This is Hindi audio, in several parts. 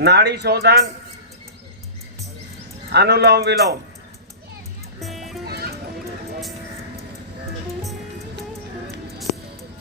नाड़ी शोधन, अनुलोम विलोम।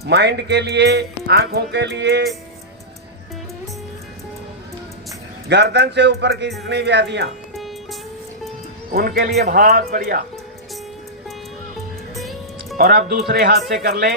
माइंड के लिए, आंखों के लिए, गर्दन से ऊपर की जितनी व्याधियां, उनके लिए बहुत बढ़िया। और अब दूसरे हाथ से कर लें।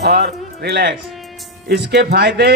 और रिलैक्स। इसके फायदे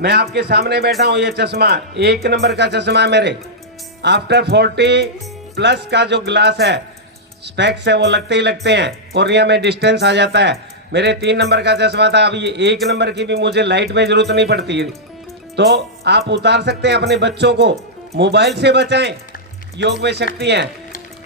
मैं आपके सामने बैठा हूं। ये चश्मा 1 नंबर का चश्मा है मेरे। आफ्टर 40+ का जो ग्लास है, स्पेक्स है, वो लगते ही लगते हैं, कोर्निया में डिस्टेंस आ जाता है। मेरे 3 नंबर का चश्मा था, अब ये 1 नंबर की भी मुझे लाइट में जरूरत नहीं पड़ती है। तो आप उतार सकते हैं। अपने बच्चों को मोबाइल से बचाएं, योग में शक्ति है।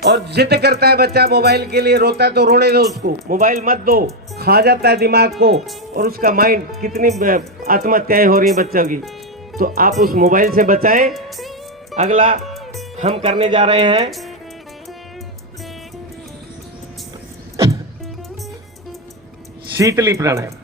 और जिद करता है बच्चा मोबाइल के लिए, रोता है तो रोने दो उसको, मोबाइल मत दो। खा जाता है दिमाग को और उसका माइंड, कितनी आत्महत्याएं हो रही हैं बच्चों की। तो आप उस मोबाइल से बचाएं। अगला हम करने जा रहे हैं शीतली प्राणायाम।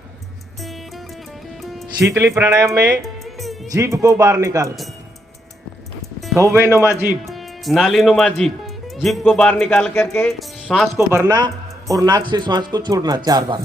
शीतली प्राणायाम में जीभ को बाहर निकालकर, कौवे नुमा जीभ, नाली नुमा जीभ, जीभ को बाहर निकाल करके श्वास को भरना और नाक से श्वास को छोड़ना 4 बार।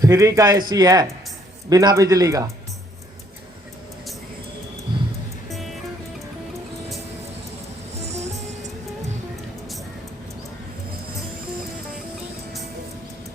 फ्री का एसी है, बिना बिजली का।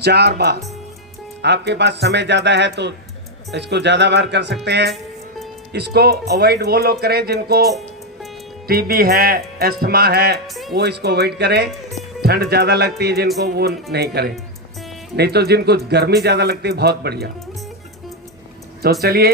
चार बार। आपके पास समय ज्यादा है तो इसको ज्यादा बार कर सकते हैं। इसको अवॉइड वो लोग करें जिनको टीबी है, अस्थमा है, वो इसको अवॉइड करें। ठंड ज़्यादा लगती है जिनको, वो नहीं करें। नहीं तो जिनको गर्मी ज़्यादा लगती है, बहुत बढ़िया। तो चलिए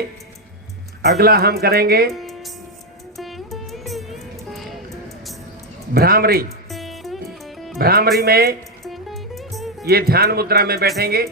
अगला हम करेंगे भ्रामरी। भ्रामरी में ये ध्यान मुद्रा में बैठेंगे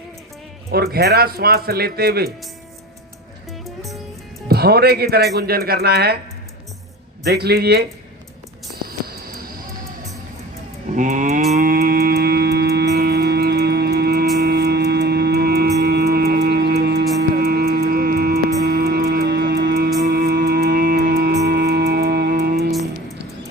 और गहरा श्वास लेते हुए भौरे की तरह गुंजन करना है। देख लीजिए।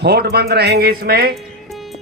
होठ बंद रहेंगे इसमें,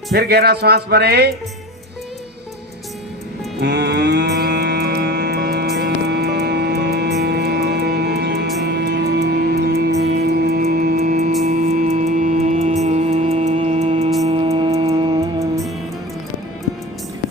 फिर गहरा श्वास भरें।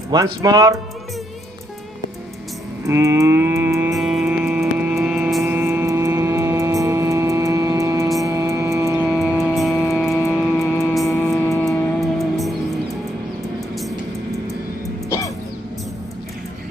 Once more.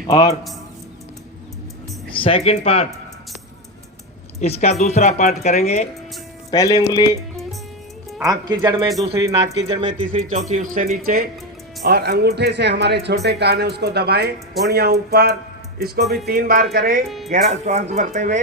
और सेकंड पार्ट, इसका दूसरा पार्ट करेंगे। पहली उंगली आंख की जड़ में, दूसरी नाक की जड़ में, तीसरी चौथी उससे नीचे, और अंगूठे से हमारे छोटे कान है उसको दबाएं, कोहनियां ऊपर। इसको भी 3 बार करें गहरा श्वास भरते हुए।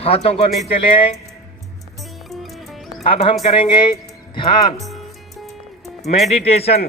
हाथों को नीचे ले। अब हम करेंगे ध्यान, मेडिटेशन,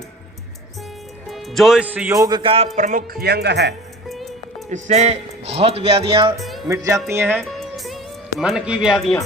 जो इस योग का प्रमुख अंग है। इससे बहुत व्याधियां मिट जाती हैं। मन की व्याधियां,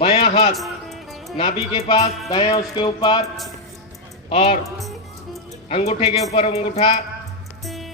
बायां हाथ नाभि के पास, दायां उसके ऊपर, और अंगूठे के ऊपर अंगूठा,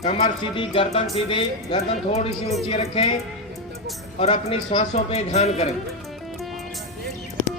कमर सीधी, गर्दन सीधी, गर्दन थोड़ी सी ऊंची रखें और अपनी श्वासों पे ध्यान करें।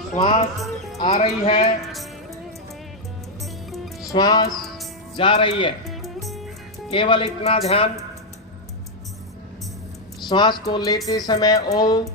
श्वास आ रही है, श्वास जा रही है। केवल इतना ध्यान, श्वास को लेते समय ओम,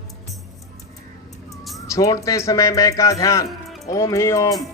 छोड़ते समय मैं का ध्यान। ओम ही ओम।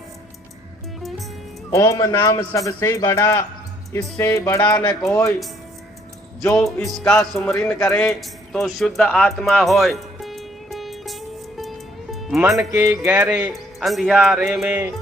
ओम नाम सबसे बड़ा, इससे बड़ा न कोई। जो इसका सुमरन करे तो शुद्ध आत्मा होय। मन के गहरे अंधियारे में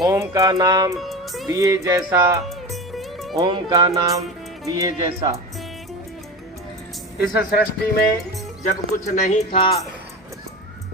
ओम का नाम दिए जैसा, ओम का नाम दिए जैसा। इस सृष्टि में जब कुछ नहीं था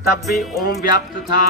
तब भी ओम व्याप्त था,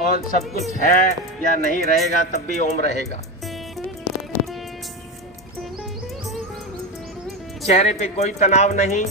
और सब कुछ है या नहीं रहेगा तब भी ओम रहेगा। चेहरे पे कोई तनाव नहीं,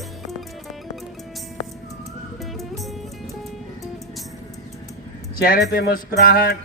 चेहरे पे मुस्कुराहट,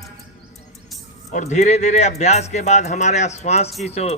और धीरे धीरे अभ्यास के बाद हमारे श्वास की जो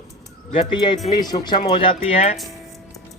गति है इतनी सूक्ष्म हो जाती है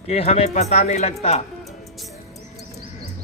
कि हमें पता नहीं लगता।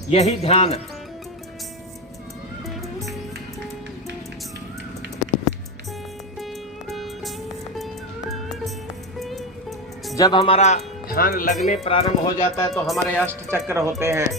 यही ध्यान है। जब हमारा ध्यान लगने प्रारंभ हो जाता है तो हमारे अष्ट चक्र होते हैं,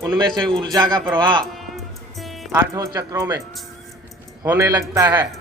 उनमें से ऊर्जा का प्रवाह 8 चक्रों में होने लगता है,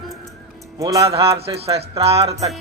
मूलाधार से सहस्त्रार तक।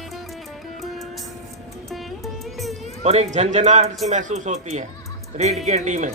और एक झंझनाहट सी महसूस होती है रीढ़ की हड्डी में।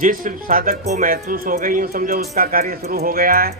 जिस साधक को महसूस हो गई, यूँ समझो उसका कार्य शुरू हो गया है।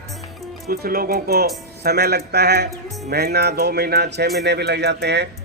कुछ लोगों को समय लगता है, महीना, 2 महीना, 6 महीने भी लग जाते हैं।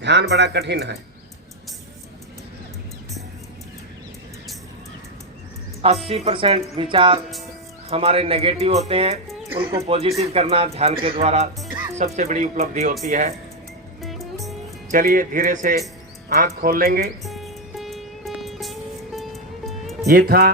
ध्यान बड़ा कठिन है। 80% विचार हमारे नेगेटिव होते हैं, उनको पॉजिटिव करना ध्यान के द्वारा सबसे बड़ी उपलब्धि होती है। चलिए धीरे से आंख खोल लेंगे। ये था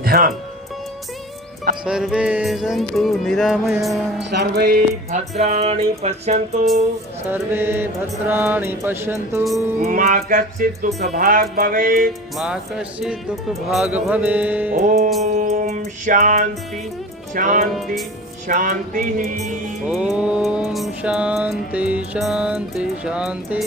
ध्यान। सर्वे सन्तु निरामया, सर्वे भद्राणि पश्यन्तु, सर्वे भद्राणि पश्यन्तु, मा कश्चित् दुःख भाग् भवेत्, मा कश्चित् दुःख भाग् भवेत्। ओम शांति शांति शांति। ओम शांति शांति शांति।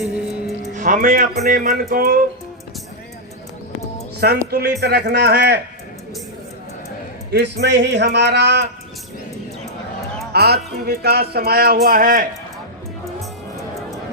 हमें अपने मन को संतुलित रखना है। इसमें ही हमारा आत्म विकास समाया हुआ है।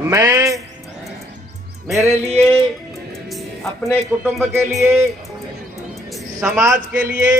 मैं मेरे लिए, अपने कुटुंब के लिए, समाज के लिए,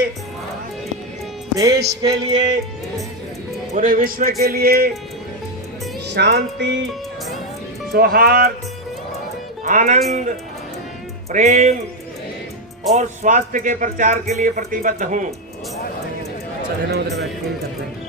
देश के लिए, पूरे विश्व के लिए शांति, सौहार्द, आनंद, प्रेम और स्वास्थ्य के प्रचार के लिए प्रतिबद्ध हूँ।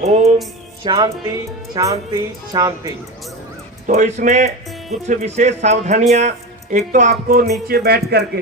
ओम शांति शांति शांति। तो इसमें कुछ विशेष सावधानियां, एक तो आपको नीचे बैठ करके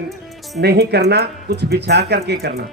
नहीं करना, कुछ बिछा करके करना,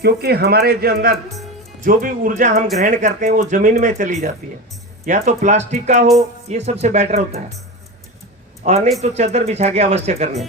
क्योंकि हमारे जो अंदर जो भी ऊर्जा हम ग्रहण करते हैं वो जमीन में चली जाती है। या तो प्लास्टिक का हो, ये सबसे बेटर होता है, और नहीं तो चादर बिछा के अवश्य करने।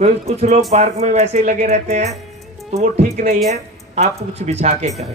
कुछ लोग पार्क में वैसे ही लगे रहते हैं, तो वो ठीक नहीं है। आप कुछ बिछा के करें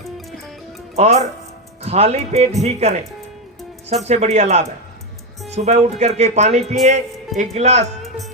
और खाली पेट ही करें, सबसे बढ़िया लाभ है। सुबह उठ करके पानी पिए, 1 गिलास,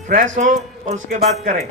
फ्रेश हो, और उसके बाद करें।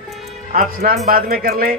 आप स्नान बाद में कर लें।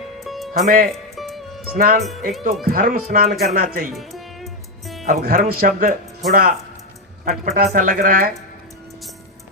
हमें स्नान, एक तो घर्म स्नान करना चाहिए। अब घर्म शब्द थोड़ा अटपटा सा लग रहा है।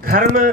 घर्म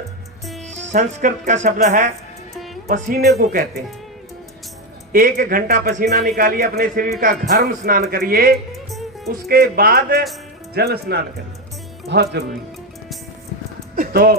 संस्कृत का शब्द है, पसीने को कहते हैं। 1 घंटा पसीना निकालिए, अपने शरीर का घर्म स्नान करिए, उसके बाद जल स्नान करिए, बहुत जरूरी है। तो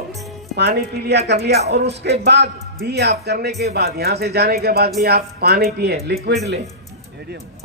पानी पी लिया, कर लिया, और उसके बाद भी आप करने के बाद, यहाँ से जाने के बाद भी आप पानी पिए, लिक्विड लें।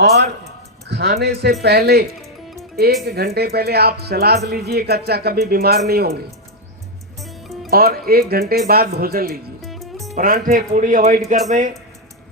और खाने से पहले 1 घंटे पहले आप सलाद लीजिए कच्चा, कभी बीमार नहीं होंगे। और 1 घंटे बाद भोजन लीजिए। परांठे पूड़ी अवॉइड कर दें,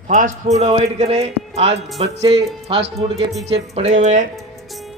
फास्ट फूड अवॉइड करें। आज बच्चे फास्ट फूड के पीछे पड़े हुए हैं,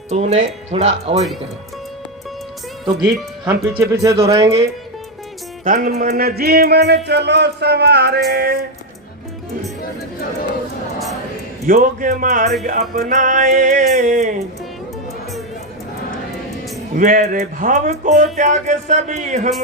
तो उन्हें थोड़ा अवॉइड करें। तो गीत हम पीछे पीछे दोहराएंगे। तन मन जीवन चलो सवारे, योग मार्ग अपनाए, वैर भाव को त्याग सभी हम,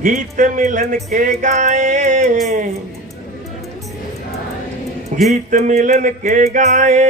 गीत मिलन के गाए, गीत मिलन के गाए।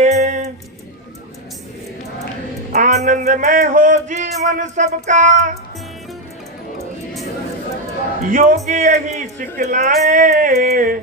आनंदमय हो जीवन सबका, योग यही सिखलाए।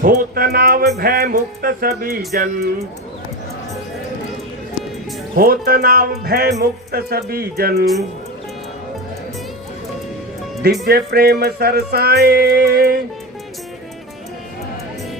हो तनाव भय मुक्त सभी जन, हो तनाव भय मुक्त सभी जन, दिव्य प्रेम सरसाए।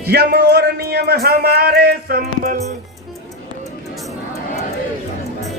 यम और नियम हमारे संबल,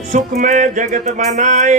सुखमय जगत बनाए।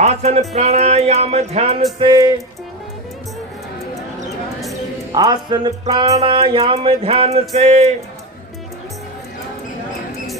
आसन प्राणायाम ध्यान से, आसन प्राणायाम ध्यान से,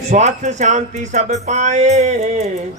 स्वास्थ्य शांति सब पाए।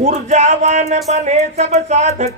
ऊर्जावान बने सब साधक,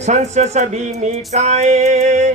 संशय सभी मिटाए।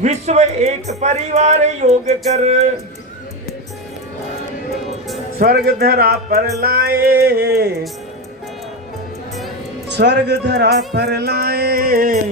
विश्व एक परिवार योग कर, स्वर्ग धरा पर लाए, स्वर्ग धरा पर लाए।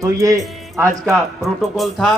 तो ये आज का प्रोटोकॉल था।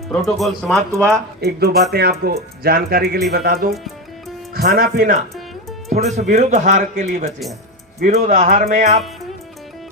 प्रोटोकॉल समाप्त हुआ। एक दो बातें आपको जानकारी के लिए बता दूं। खाना पीना थोड़े से विरुद्ध आहार के लिए बचे हैं। विरुद्ध आहार में आप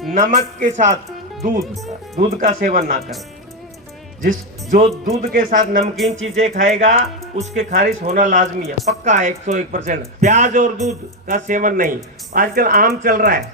नमक के साथ दूध का सेवन ना करें। जो दूध के साथ नमकीन चीजें खाएगा उसके खारिश होना लाजमी है, पक्का है 101%। प्याज और दूध का सेवन नहीं। आजकल आम चल रहा है,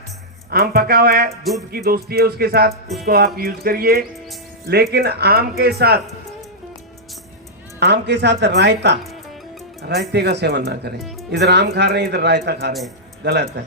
आम पका हुआ है, दूध की दोस्ती है उसके साथ, उसको आप यूज करिए। लेकिन आम के साथ रायते का सेवन ना करें। इधर आम खा रहे हैं, इधर रायता खा रहे हैं, गलत है।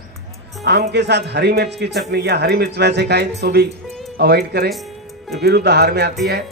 आम के साथ हरी मिर्च की चटनी या हरी मिर्च वैसे खाएं तो भी अवॉइड करें, तो विरुद्ध आहार में आती है।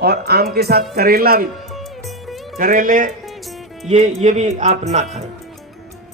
और आम के साथ करेले ये भी आप ना खाएं,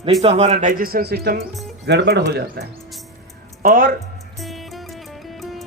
नहीं तो हमारा डाइजेशन सिस्टम गड़बड़ हो जाता है। और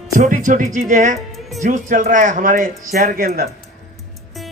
छोटी छोटी चीजें हैं। जूस चल रहा है हमारे शहर के अंदर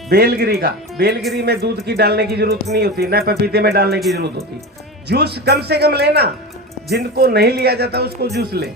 बेलगिरी में दूध की डालने की जरूरत नहीं होती, ना पपीते में डालने की जरूरत होती। जूस कम से कम लेना, जिनको नहीं लिया जाता उसको जूस ले,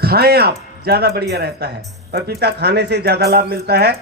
खाएं आप, ज्यादा बढ़िया रहता है। पपीता खाने से ज्यादा लाभ मिलता है,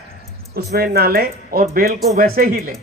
उसमें ना ले, और बेल को वैसे ही ले।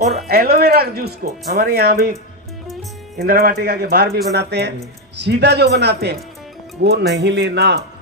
और एलोवेरा जूस को हमारे यहाँ भी इंदिरा वाटिका के बाहर भी बनाते हैं, सीधा जो बनाते हैं वो नहीं लेना,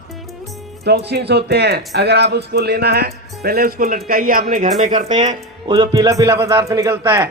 टॉक्सिन्स होते हैं। अगर आप उसको लेना है पहले उसको लटकाइए, अपने घर में करते हैं, वो जो पीला पीला पदार्थ निकलता है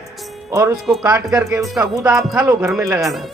और उसको काट करके उसका गूदा आप खा लो, घर में लगाना।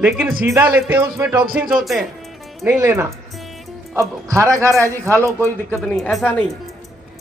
लेकिन सीधा लेते हैं उसमें टॉक्सिन्स होते हैं, नहीं लेना। अब खारा है जी, खा लो, कोई दिक्कत नहीं, ऐसा नहीं।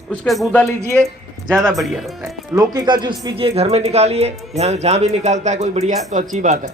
उसके गूदा लीजिए, ज़्यादा बढ़िया रहता है। लौकी का जूस पीजिए, घर में निकालिए, यहाँ जहाँ भी निकालता है कोई बढ़िया तो अच्छी बात है।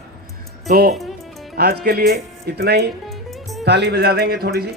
तो आज के लिए इतना ही। ताली बजा देंगे थोड़ी सी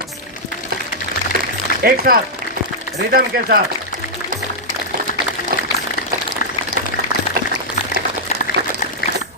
एक साथ रिदम के साथ।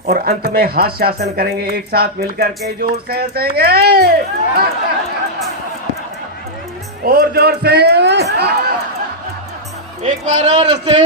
और अंत में हाथ शासन करेंगे एक साथ मिलकर के, जोर से हंसेंगे और जोर से, एक बार और हंसे।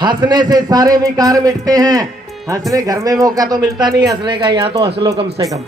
हंसने से सारे विकार मिटते हैं। हंसने घर में मौका तो मिलता नहीं हंसने का, यहाँ तो हंस लो कम से कम।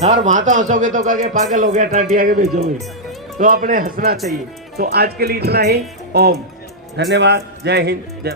और वहां तो हंसोगे तो कहोगे पागल हो गया, टाटिया के भेजोगे, तो अपने हंसना चाहिए। तो आज के लिए इतना ही। ओम, धन्यवाद, जय हिंद, जय।